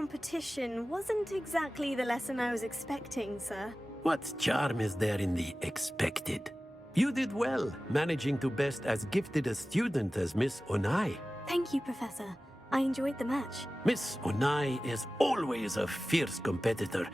competition wasn't exactly the lesson I was expecting, sir. What charm is there in the expected? You did well, managing to best as gifted a student as Miss Onai. Thank you, Professor. I enjoyed the match. Miss Onai is always a fierce competitor,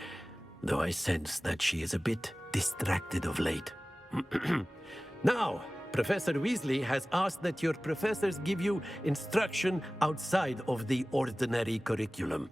though I sense that she is a bit distracted of late. Now, Professor Weasley has asked that your professors give you instruction outside of the ordinary curriculum.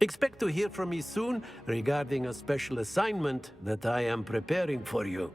Expect to hear from me soon regarding a special assignment that I am preparing for you.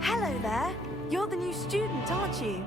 Hello there. You're the new student, aren't you?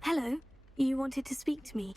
Hello. You wanted to speak to me?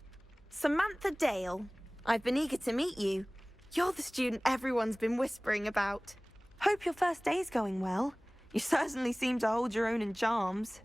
Samantha Dale. I've been eager to meet you. You're the student everyone's been whispering about. Hope your first day's going well. You certainly seem to hold your own in charms.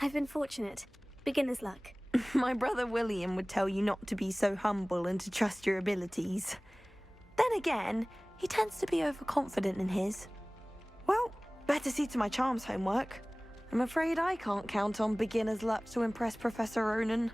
I've been fortunate. Beginner's luck. My brother William would tell you not to be so humble and to trust your abilities. Then again, he tends to be overconfident in his. Well, better see to my charms homework. I'm afraid I can't count on beginner's luck to impress Professor Ronan.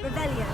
Revelio.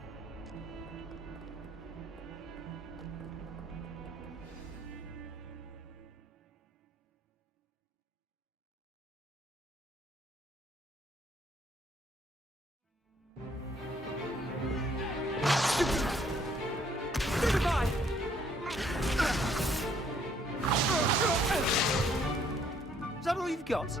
all you've got?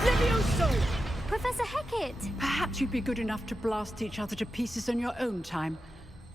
Levioso! Professor Hecat! Perhaps you'd be good enough to blast each other to pieces in your own time.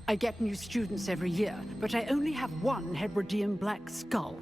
I get new students every year, but I only have one Hebridean black skull.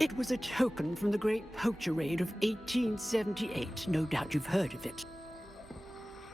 It was a token from the Great Poacher Raid of 1878. No doubt you've heard of it.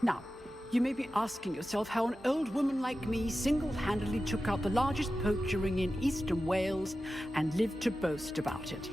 Now, you may be asking yourself how an old woman like me single-handedly took out the largest poacher ring in eastern Wales and lived to boast about it.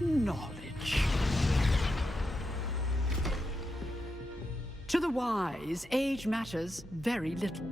Knowledge. To the wise, age matters very little.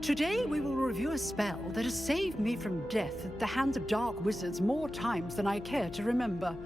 Today we will review a spell that has saved me from death at the hands of dark wizards more times than I care to remember.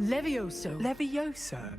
Levioso. Levioso?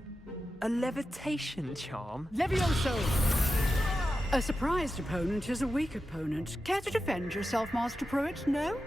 A levitation charm? Levioso! A surprised opponent is a weak opponent. Care to defend yourself, Master Pruitt? No?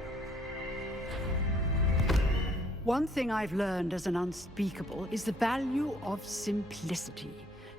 One thing I've learned as an unspeakable is the value of simplicity,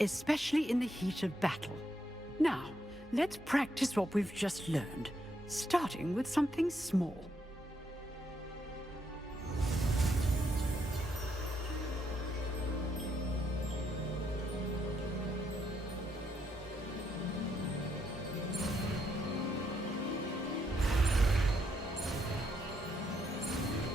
especially in the heat of battle. Now, let's practice what we've just learned, starting with something small.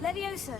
Levioso!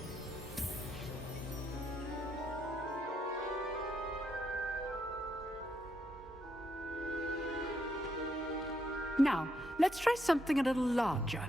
Now, let's try something a little larger.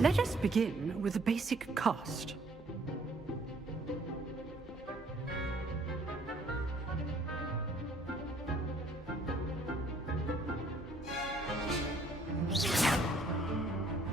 Let us begin with the basic cast.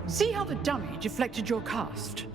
See how the dummy deflected your cast?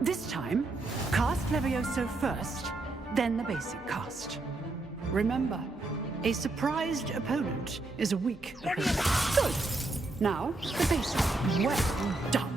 This time, cast Levioso first, then the basic cast. Remember, a surprised opponent is a weak opponent. Good. Now, the basic. Well done.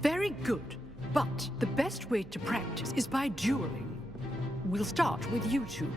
Very good. But the best way to practice is by dueling. We'll start with you two.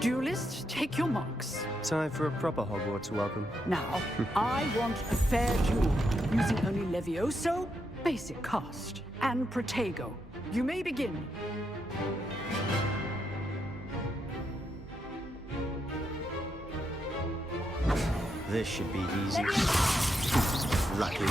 Duelists, take your marks. Time for a proper Hogwarts welcome. Now, I want a fair duel, using only Levioso, basic cast, and Protego. You may begin. This should be easy. Lucky.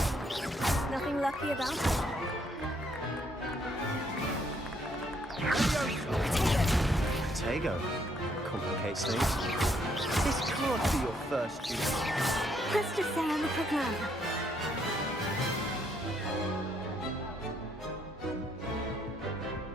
Nothing lucky about it. Tego. Complicates things. This can't be your first duel. Let's just say I'm a quick learner.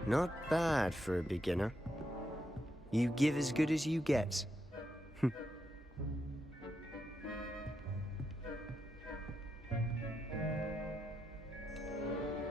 Not bad for a beginner. You give as good as you get.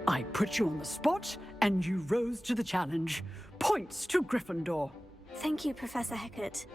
I put you on the spot, and you rose to the challenge. Points to Gryffindor. Thank you, Professor Hecat.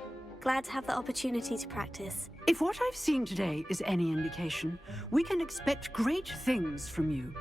Glad to have the opportunity to practice. If what I've seen today is any indication, we can expect great things from you.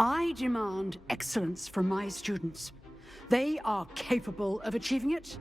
I demand excellence from my students. They are capable of achieving it,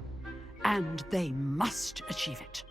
and they must achieve it.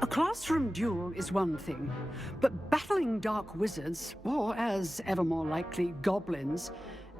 A classroom duel is one thing, but battling dark wizards, or as ever more likely, goblins,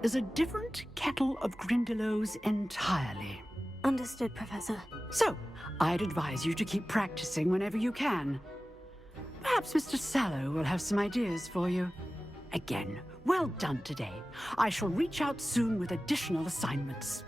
is a different kettle of Grindylows entirely. Understood, Professor. So, I'd advise you to keep practicing whenever you can. Perhaps Mr. Sallow will have some ideas for you. Again, well done today. I shall reach out soon with additional assignments.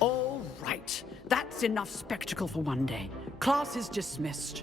All right. That's enough spectacle for one day. Class is dismissed.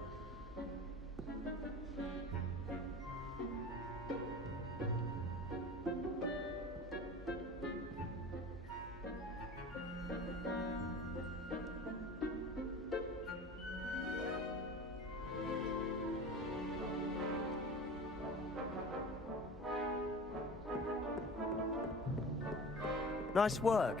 Nice work.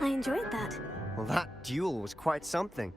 I enjoyed that. Well, that duel was quite something.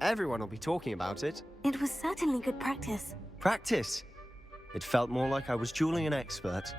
Everyone will be talking about it. It was certainly good practice. Practice. It felt more like I was dueling an expert.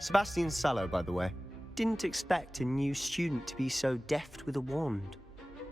Sebastian Sallow, by the way. Didn't expect a new student to be so deft with a wand.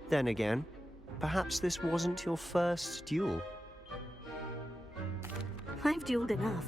Then again, perhaps this wasn't your first duel. I've dueled enough.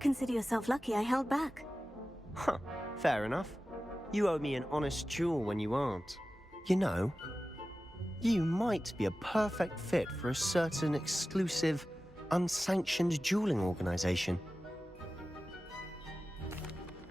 Consider yourself lucky I held back. Huh, fair enough. You owe me an honest duel when you aren't. You know, you might be a perfect fit for a certain exclusive, unsanctioned dueling organization.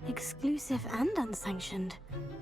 Exclusive and unsanctioned.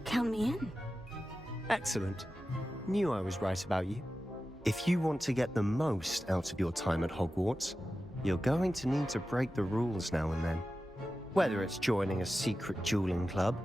Count me in. Excellent. Knew I was right about you. If you want to get the most out of your time at Hogwarts, you're going to need to break the rules now and then. Whether it's joining a secret dueling club,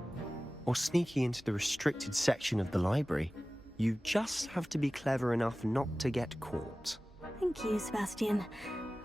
or sneaking into the restricted section of the library, you just have to be clever enough not to get caught. Thank you, Sebastian.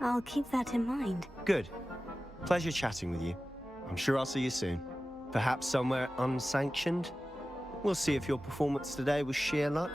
I'll keep that in mind. Good. Pleasure chatting with you. I'm sure I'll see you soon. Perhaps somewhere unsanctioned? We'll see if your performance today was sheer luck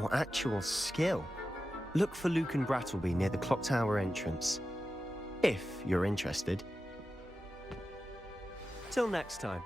or actual skill. Look for Luke and Brattleby near the clock tower entrance, if you're interested. Till next time.